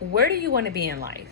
Where do you want to be in life?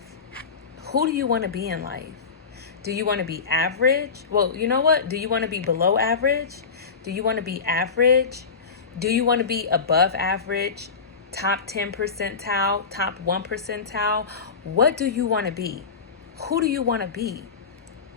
Who do you want to be in life? Do you want to be average? Well, you know what? Do you want to be below average? Do you want to be average? Do you want to be above average? Top 10 percentile? Top 1 percentile? What do you want to be? Who do you want to be?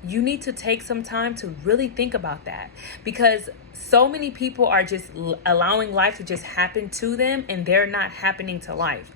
You need to take some time to really think about that, because so many people are just allowing life to just happen to them, and they're not happening to life.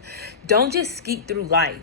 Don't just skeet through life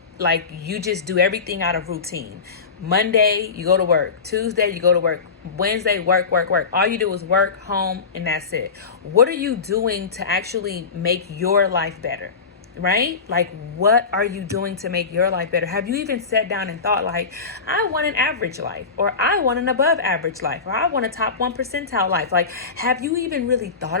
like you just do everything out of routine. Monday, you go to work. Tuesday, you go to work. Wednesday, work, work, work. All you do is work, home, and that's it. What are you doing to actually make your life better? Right? Like, what are you doing to make your life better? Have you even sat down and thought, like, I want an average life, or I want an above average life, or I want a top 1 percentile life? Like, have you even really thought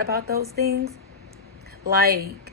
about those things? Like,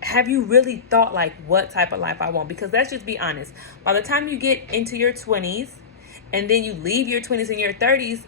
have you really thought, like, what type of life I want? Because let's just be honest. By the time you get into your 20s, and then you leave your 20s and your 30s,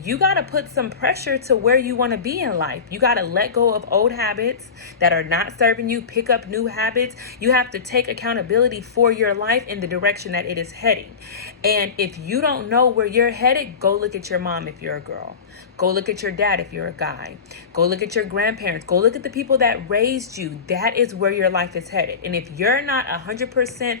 you got to put some pressure to where you want to be in life. You got to let go of old habits that are not serving you, pick up new habits. You have to take accountability for your life in the direction that it is heading. And if you don't know where you're headed, go look at your mom if you're a girl. Go look at your dad if you're a guy. Go look at your grandparents. Go look at the people that raised you. That is where your life is headed. And if you're not 100%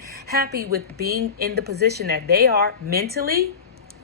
happy with being in the position that they are mentally,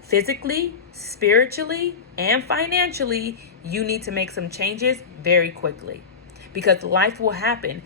physically, spiritually, and financially, you need to make some changes very quickly, because life will happen.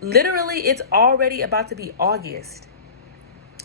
Literally, it's already about to be August.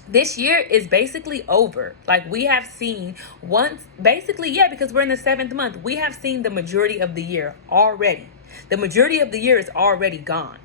This year is basically over. Like, we have seen once, basically, yeah, because we're in the 7th month, we have seen the majority of the year already. The majority of the year is already gone.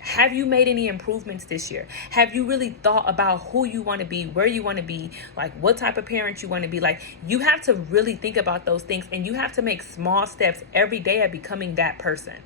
Have you made any improvements this year? Have you really thought about who you want to be, where you want to be, like what type of parent you want to be? Like, you have to really think about those things, and you have to make small steps every day at becoming that person.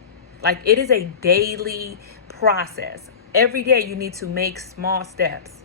Like, it is a daily process. Every day you need to make small steps.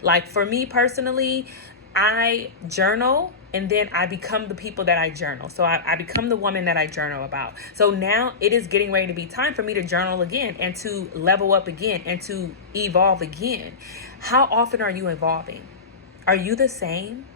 Like, for me personally, I journal, and then I become the people that I journal. So I become the woman that I journal about. So now it is getting ready to be time for me to journal again, and to level up again, and to evolve again. How often are you evolving? Are you the same?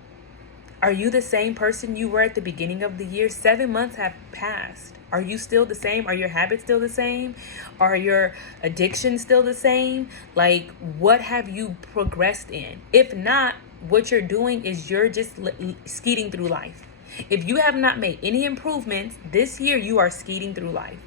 Are you the same person you were at the beginning of the year? 7 months have passed. Are you still the same? Are your habits still the same? Are your addictions still the same? Like, what have you progressed in? If not, what you're doing is you're just skeeting through life. If you have not made any improvements this year, you are skeeting through life.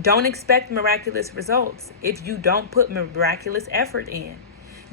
Don't expect miraculous results if you don't put miraculous effort in.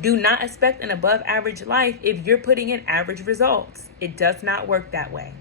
Do not expect an above average life if you're putting in average results. It does not work that way.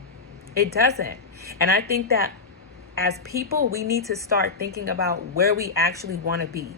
It doesn't. And I think that as people, we need to start thinking about where we actually want to be,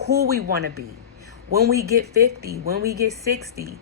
who we want to be. When we get 50, when we get 60,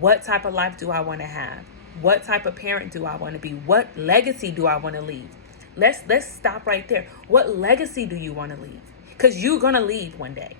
what type of life do I want to have? What type of parent do I want to be? What legacy do I want to leave? Let's stop right there. What legacy do you want to leave? Because you're going to leave one day.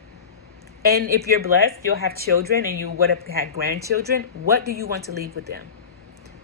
And if you're blessed, you'll have children, and you would have had grandchildren. What do you want to leave with them?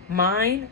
Mind,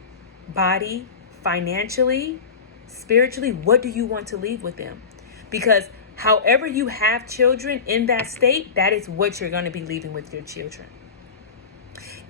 body, financially, spiritually, what do you want to leave with them? Because however you have children in that state, that is what you're going to be leaving with your children.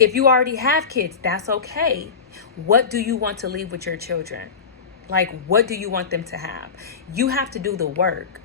If you already have kids, that's okay. What do you want to leave with your children? Like, what do you want them to have? You have to do the work.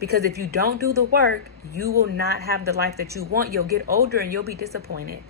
Because if you don't do the work, you will not have the life that you want. You'll get older and you'll be disappointed.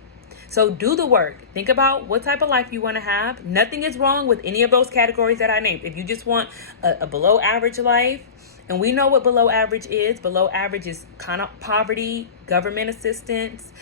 So do the work. Think about what type of life you want to have. Nothing is wrong with any of those categories that I named. If you just want a below average life, and we know what below average is. Below average is kind of poverty, government assistance,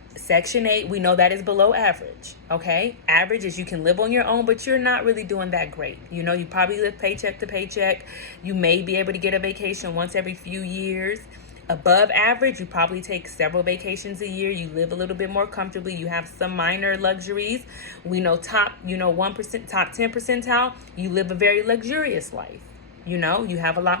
Section 8, we know that is below average, okay? Average is you can live on your own, but you're not really doing that great. You know, you probably live paycheck to paycheck. You may be able to get a vacation once every few years. Above average, you probably take several vacations a year. You live a little bit more comfortably. You have some minor luxuries. We know top, 1%, top 10 percentile, you live a very luxurious life. You know, you have a lot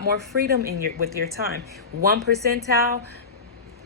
more freedom with your time. 1 percentile,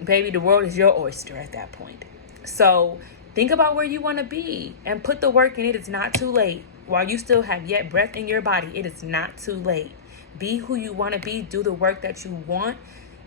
baby, the world is your oyster at that point. So think about where you want to be and put the work in. It is not too late. While you still have yet breath in your body, it is not too late. Be who you want to be. Do the work that you want.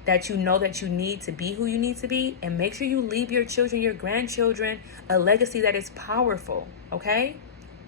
that you know that you need to be who you need to be, and make sure you leave your children, your grandchildren, a legacy that is powerful. Okay?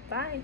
Bye.